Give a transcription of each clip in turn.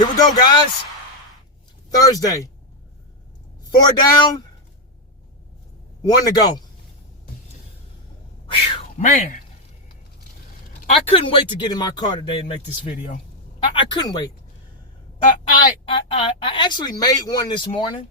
Here we go, guys. Thursday. 4 down, 1 to go. Whew, man. I couldn't wait to get in my car today and make this video. I couldn't wait. I actually made one this morning,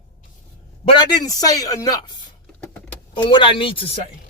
but I didn't say enough on what I need to say.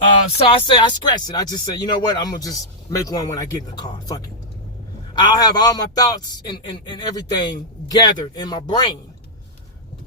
So I scratched it. I just said, you know what? I'm going to just make one when I get in the car. Fuck it. I'll have all my thoughts and everything gathered in my brain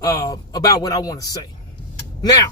about what I want to say. Now,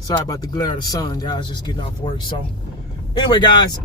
sorry about the glare of the sun, guys. Just getting off work. So, anyway, guys,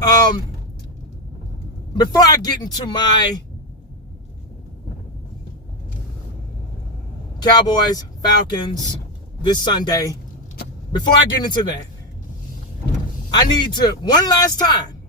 before I get into my Cowboys, Falcons this Sunday, before I get into that, I need to, one last time,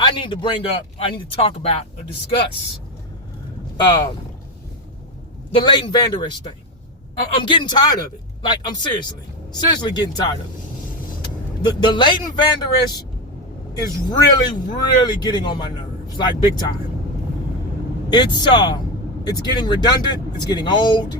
I need to talk about or discuss the Leighton Vander Esch thing. I'm getting tired of it. Like, I'm seriously getting tired of it. The Leighton Vander Esch is really getting on my nerves, like big time. It's getting redundant, it's getting old,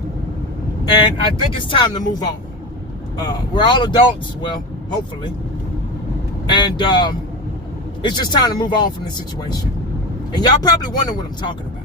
and I think it's time to move on. We're all adults, well, hopefully, and it's just time to move on from this situation. And y'all probably wondering what I'm talking about.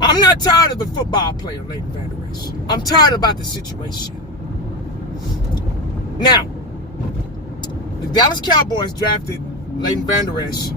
I'm not tired of the football player, Leighton Vander Esch. I'm tired about the situation. Now, the Dallas Cowboys drafted Leighton Vander Esch,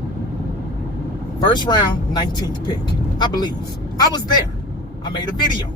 first round, 19th pick, I believe. I was there. I made a video.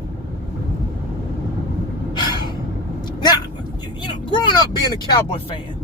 Now, you know, growing up being a Cowboy fan,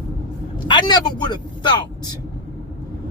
I never would have thought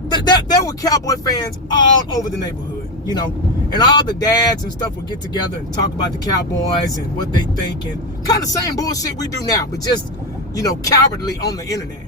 that there were Cowboy fans all over the neighborhood, you know, and all the dads and stuff would get together and talk about the Cowboys and what they think, and kind of same bullshit we do now, but just, you know, cowardly on the internet.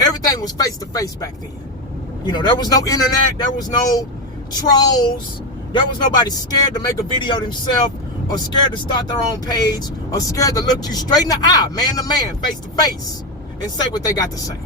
Everything was face-to-face back then. You know, there was no internet, there was no trolls, there was nobody scared to make a video themselves, or scared to start their own page, or scared to look you straight in the eye, man to man, face to face, and say what they got to say.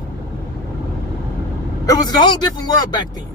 It was a whole different world back then.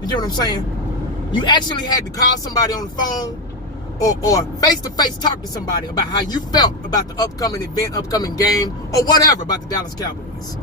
You get what I'm saying? You actually had to call somebody on the phone, or face-to-face talk to somebody about how you felt about the upcoming event, upcoming game, or whatever about the Dallas Cowboys.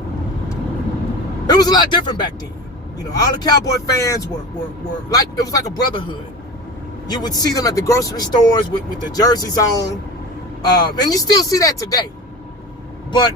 It was a lot different back then. You know, all the Cowboy fans were like, it was like a brotherhood. You would see them at the grocery stores with the jerseys on. And you still see that today. But,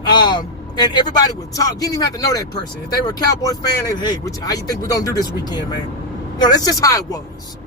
and everybody would talk. You didn't even have to know that person. If they were a Cowboy fan, they'd, hey, how you think we're going to do this weekend, man? No, that's just how it was.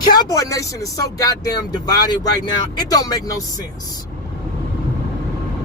Cowboy Nation is so goddamn divided right now, it don't make no sense.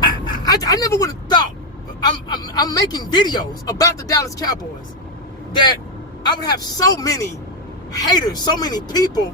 I never would have thought, I'm making videos about the Dallas Cowboys, that I would have so many haters, so many people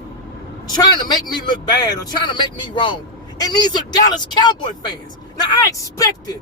trying to make me look bad or trying to make me wrong. And these are Dallas Cowboy fans. Now, I expect it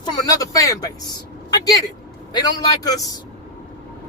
from another fan base. I get it. They don't like us,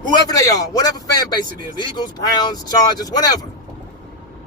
whoever they are, whatever fan base it is, Eagles, Browns, Chargers, whatever.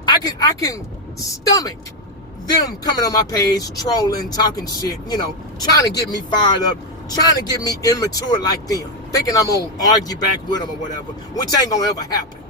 I can stomach them coming on my page, trolling, talking shit, you know, trying to get me fired up, trying to get me immature like them, thinking I'm going to argue back with them or whatever, which ain't going to ever happen.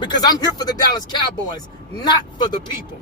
Because I'm here for the Dallas Cowboys, not for the people.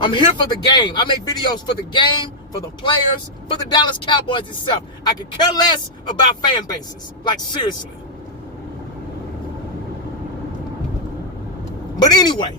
I'm here for the game. I make videos for the game, for the players, for the Dallas Cowboys itself. I could care less about fan bases. Like, seriously. But anyway,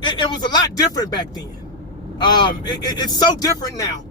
it was a lot different back then. It's so different now.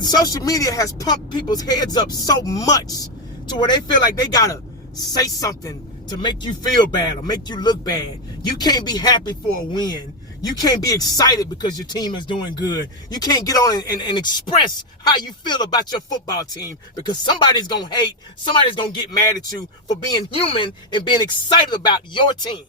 Social media has pumped people's heads up so much to where they feel like they gotta say something to make you feel bad or make you look bad. You can't be happy for a win. You can't be excited because your team is doing good. You can't get on and express how you feel about your football team because somebody's going to hate, somebody's going to get mad at you for being human and being excited about your team.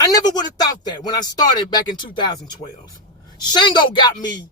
I never would have thought that when I started back in 2012. Shango got me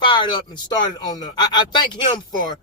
fired up and started on the... I thank him for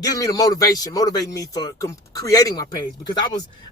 giving me the motivating me for creating my page, because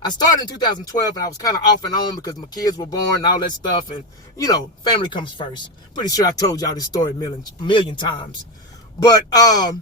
I started in 2012 and I was kind of off and on because my kids were born and all that stuff, and you know, family comes first. Pretty sure I told y'all this story a million times, But I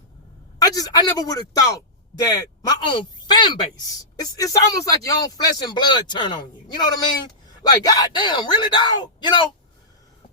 never would have thought that my own fan base, it's almost like your own flesh and blood turn on you. You know what I mean? Like, goddamn, really, dog? You know?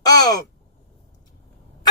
I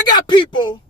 got people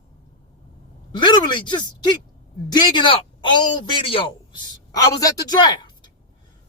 literally just keep digging up old videos. I was at the draft.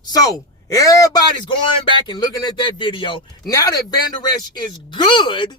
So everybody's going back and looking at that video. Now that Vander Esch is good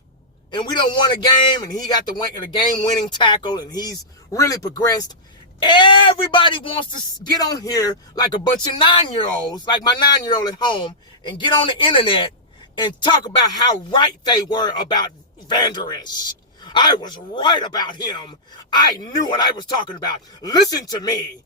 and we don't won a game and he got the game-winning tackle and he's really progressed, everybody wants to get on here like a bunch of 9-year-olds, like my 9-year-old at home, and get on the internet and talk about how right they were about Vander Esch. I was right about him. I knew what I was talking about. Listen to me.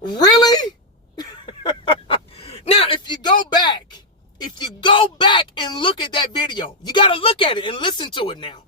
Really? Now, if you go back and look at that video, you got to look at it and listen to it now.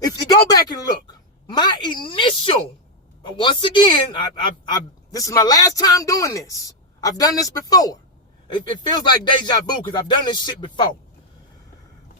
If you go back and look, my initial, once again, this is my last time doing this. I've done this before. It feels like deja vu because I've done this shit before.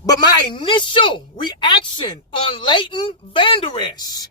But my initial reaction on Leighton Vander Esch,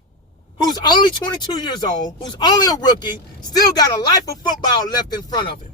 who's only 22 years old, who's only a rookie, still got a life of football left in front of him.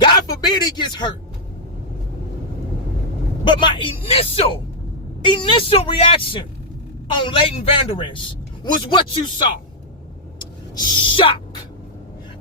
God forbid he gets hurt. But my initial reaction on Leighton Vander Esch was what you saw. Shock.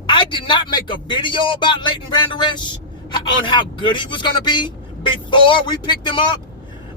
I did not make a video about Leighton Vander Esch on how good he was going to be before we picked him up,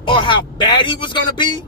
or how bad he was going to be,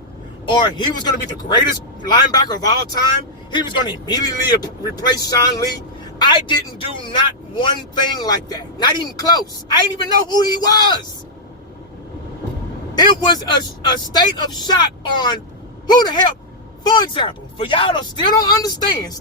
or he was going to be the greatest linebacker of all time. He was going to immediately replace Sean Lee. I didn't do not one thing like that. Not even close. I didn't even know who he was. It was a state of shock on who the hell. For example, for y'all that still don't understand,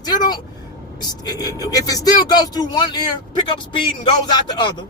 if it still goes through one ear, pick up speed and goes out the other.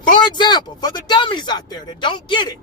For example, for the dummies out there that don't get it,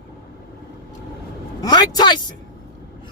Mike Tyson.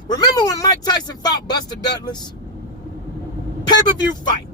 Remember when Mike Tyson fought Buster Douglas? Pay-per-view fight.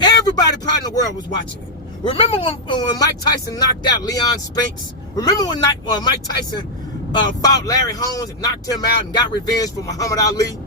Everybody probably in the world was watching it. Remember when Mike Tyson knocked out Leon Spinks? Remember when Mike Tyson fought Larry Holmes and knocked him out and got revenge for Muhammad Ali?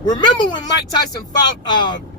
Remember when Mike Tyson fought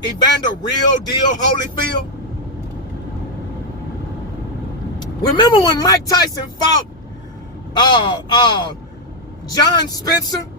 Evander Real Deal Holyfield? Remember when Mike Tyson fought John Spencer?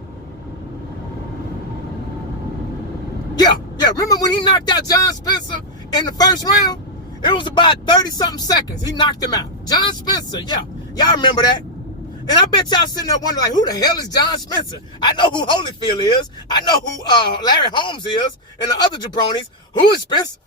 Yeah. Remember when he knocked out John Spencer in the first round? It was about 30-something seconds. He knocked him out. John Spencer, yeah. Y'all remember that? And I bet y'all sitting there wondering, like, who the hell is John Spencer? I know who Holyfield is. I know who Larry Holmes is and the other jabronis. Who is Spencer?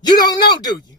You don't know, do you?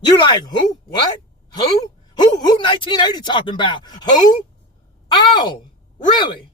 You like, who? What? Who 1980 talking about? Who? Oh, really?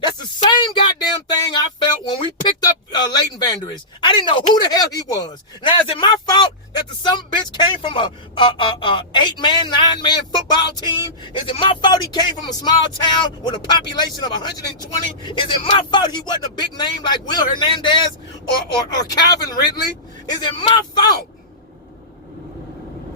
That's the same goddamn thing I felt when we picked up Leighton Vander Esch. I didn't know who the hell he was. Now, is it my fault that the some bitch came from a 8-man, 9-man football team? Is it my fault he came from a small town with a population of 120? Is it my fault he wasn't a big name like Will Hernandez or Calvin Ridley? Is it my fault?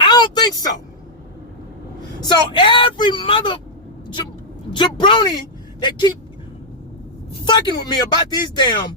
I don't think so. So every mother jabroni that keep fucking with me about these damn,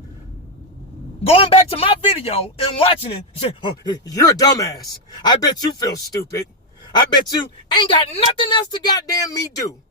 going back to my video and watching it, say, oh, you're a dumbass. I bet you feel stupid. I bet you ain't got nothing else to goddamn me do.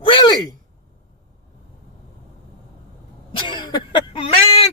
Really? Man,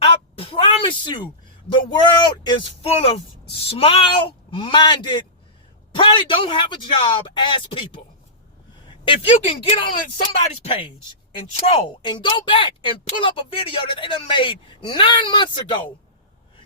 I promise you, the world is full of small-minded, probably don't have a job ass people. If you can get on somebody's page and troll and go back and pull up a video that they done made 9 months ago,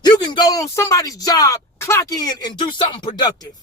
you can go on somebody's job, clock in, and do something productive.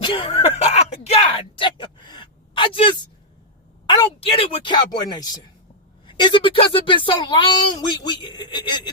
God damn. I don't get it with Cowboy Nation. Is it because it's been so long?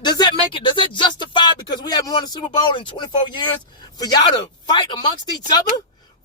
Does that justify because we haven't won a Super Bowl in 24 years for y'all to fight amongst each other?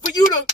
For you to,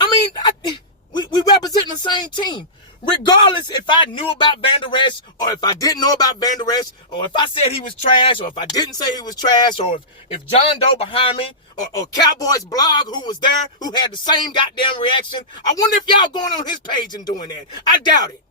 I mean, we representing the same team. regardless if I knew about Vander Esch or if I didn't know about Vander Esch, or if I said he was trash or if I didn't say he was trash, or if John Doe behind me or Cowboys blog who was there who had the same goddamn reaction, I wonder if y'all going on his page and doing that. I doubt it.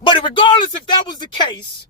But regardless if that was the case,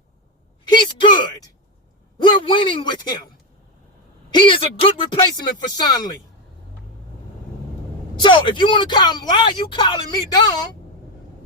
he's good. We're winning with him. He is a good replacement for Sean Lee. So if you want to call him, why are you calling me dumb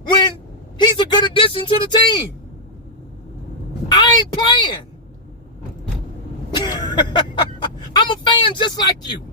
when he's a good addition to the team? I ain't playing. I'm a fan just like you.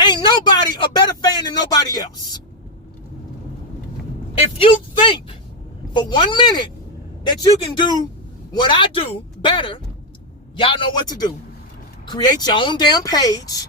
Ain't nobody a better fan than nobody else. If you think for 1 minute that you can do what I do better, y'all know what to do. Create your own damn page.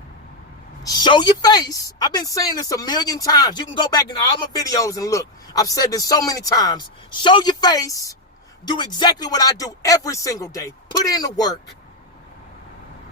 Show your face. I've been saying this a million times. You can go back in all my videos and look. I've said this so many times. Show your face. Do exactly what I do every single day. Put in the work.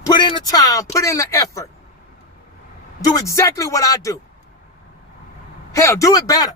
Put in the time. Put in the effort. Do exactly what I do. Hell, do it better.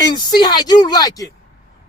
And see how you like it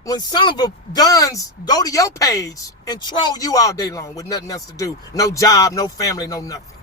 when son of a guns go to your page and troll you all day long with nothing else to do. No job, no family, no nothing.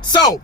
So,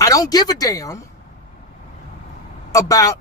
I don't give a damn about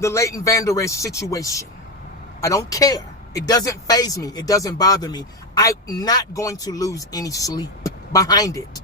the Leighton Vander Esch situation. I don't care. It doesn't faze me. It doesn't bother me. I'm not going to lose any sleep behind it.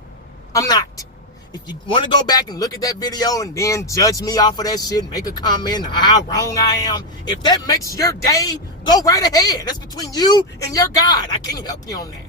I'm not. If you want to go back and look at that video and then judge me off of that shit and make a comment on how wrong I am, if that makes your day, go right ahead. That's between you and your God. I can't help you on that.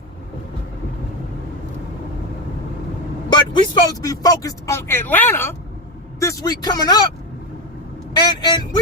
But we supposed to be focused on Atlanta this week coming up. And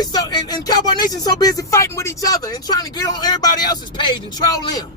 Cowboy Nation so busy fighting with each other and trying to get on everybody else's page and troll them.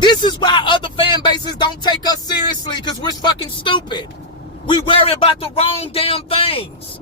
This is why other fan bases don't take us seriously, because we're fucking stupid. We worry about the wrong damn things.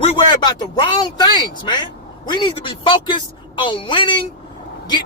We worry about the wrong things, man. We need to be focused on winning,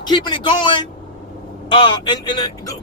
keeping it going, and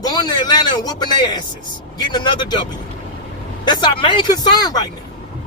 going to Atlanta and whooping their asses, getting another W. That's our main concern right now.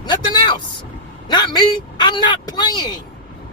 Nothing else. Not me. I'm not playing.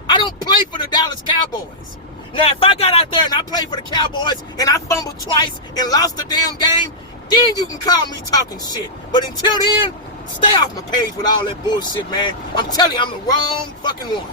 I don't play for the Dallas Cowboys. Now, if I got out there and I played for the Cowboys and I fumbled twice and lost the damn game, then you can call me talking shit. But until then, stay off my page with all that bullshit, man. I'm telling you, I'm the wrong fucking one.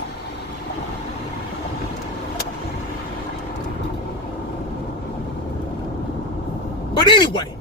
But anyway,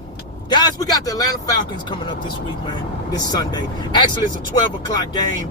guys, we got the Atlanta Falcons coming up this week, man, this Sunday. Actually, it's a 12 o'clock game,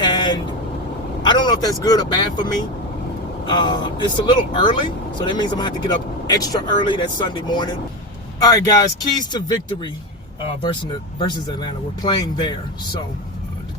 and I don't know if that's good or bad for me. It's a little early, so that means I'm going to have to get up extra early that Sunday morning. All right, guys, keys to victory versus Atlanta. We're playing there. So,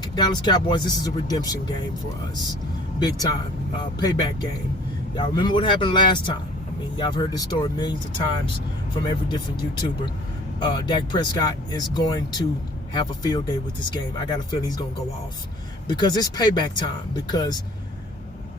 the Dallas Cowboys, this is a redemption game for us. Big time. Payback game. Y'all remember what happened last time? I mean, y'all have heard this story millions of times from every different YouTuber. Dak Prescott is going to have a field day with this game. I got a feeling he's going to go off. Because it's payback time. Because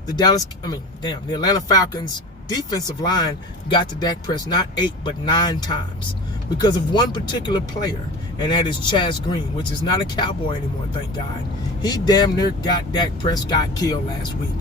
the Atlanta Falcons defensive line got to Dak Prescott not 8 but 9 times because of one particular player, and that is Chaz Green, which is not a Cowboy anymore, thank God. He damn near got Dak Prescott killed last week.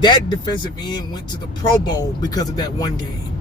That defensive end went to the Pro Bowl because of that one game.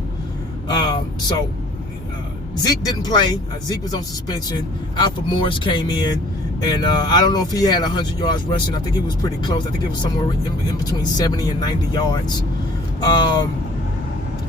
Zeke didn't play. Zeke was on suspension. Alfred Morris came in. And I don't know if he had 100 yards rushing. I think he was pretty close. I think it was somewhere in between 70 and 90 yards.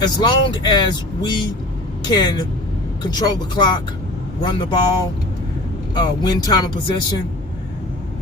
As long as we can control the clock, run the ball, win time of possession,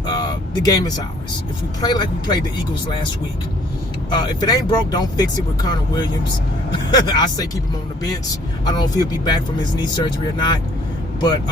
the game is ours. If we play like we played the Eagles last week, if it ain't broke, don't fix it with Connor Williams. I say keep him on the bench. I don't know if he'll be back from his knee surgery or not. But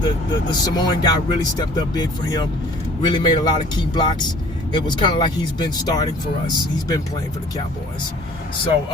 the Samoan guy really stepped up big for him, really made a lot of key blocks. It was kind of like he's been starting for us. He's been playing for the Cowboys. So,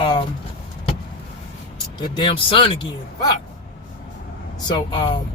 the damn sun again. Fuck. So,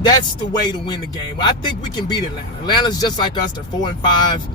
that's the way to win the game. I think we can beat Atlanta. Atlanta's just like us. They're 4-5.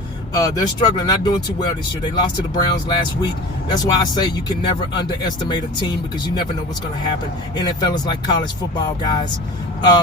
They're struggling, not doing too well this year. They lost to the Browns last week. That's why I say you can never underestimate a team because you never know what's going to happen. NFL is like college football, guys.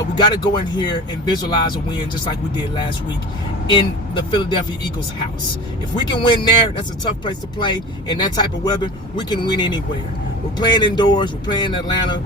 We got to go in here and visualize a win just like we did last week in the Philadelphia Eagles house. If we can win there, that's a tough place to play. In that type of weather, we can win anywhere. We're playing indoors. We're playing in Atlanta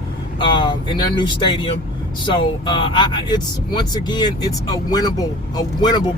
in their new stadium. So it's once again, it's a winnable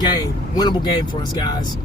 game for us, guys.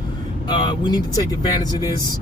We need to take advantage of this.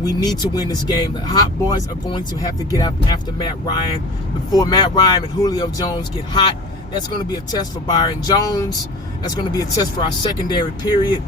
We need to win this game. The hot boys are going to have to get up after Matt Ryan before Matt Ryan and Julio Jones get hot. That's going to be a test for Byron Jones. That's going to be a test for our secondary period.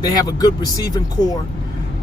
They have a good receiving core.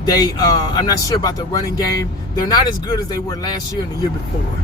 I'm not sure about the running game. They're not as good as they were last year and the year before.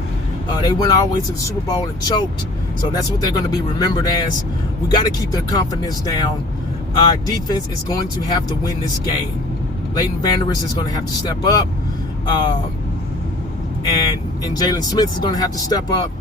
They went all the way to the Super Bowl and choked. So that's what they're going to be remembered as. We got to keep their confidence down. Our defense is going to have to win this game. Leighton Vander Esch is going to have to step up. And Jalen Smith is going to have to step up.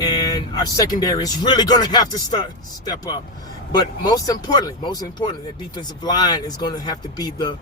And our secondary is really going to have to step up. But most importantly, the defensive line is going to have to be the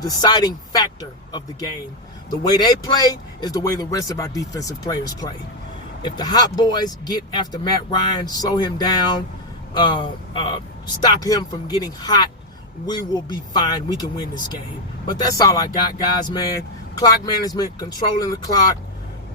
deciding factor of the game. The way they play is the way the rest of our defensive players play. If the hot boys get after Matt Ryan, slow him down, stop him from getting hot, we will be fine. We can win this game. But that's all I got, guys, man. Clock management, controlling the clock,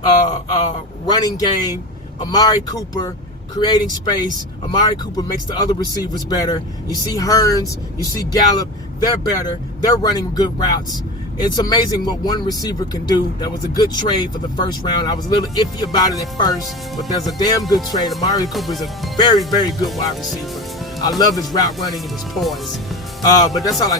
running game, Amari Cooper, creating space. Amari Cooper makes the other receivers better. You see Hearns, you see Gallup, they're better. They're running good routes. It's amazing what one receiver can do. That was a good trade for the first round. I was a little iffy about it at first, but there's a damn good trade. Amari Cooper is a very, very good wide receiver. I love his route running and his poise. But that's all I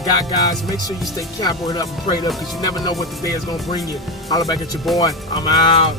got, guys. Make sure you stay cowboyed up and prayed up because you never know what the day is going to bring you. Holla back at your boy. I'm out.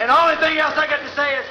And the only thing else I got to say is,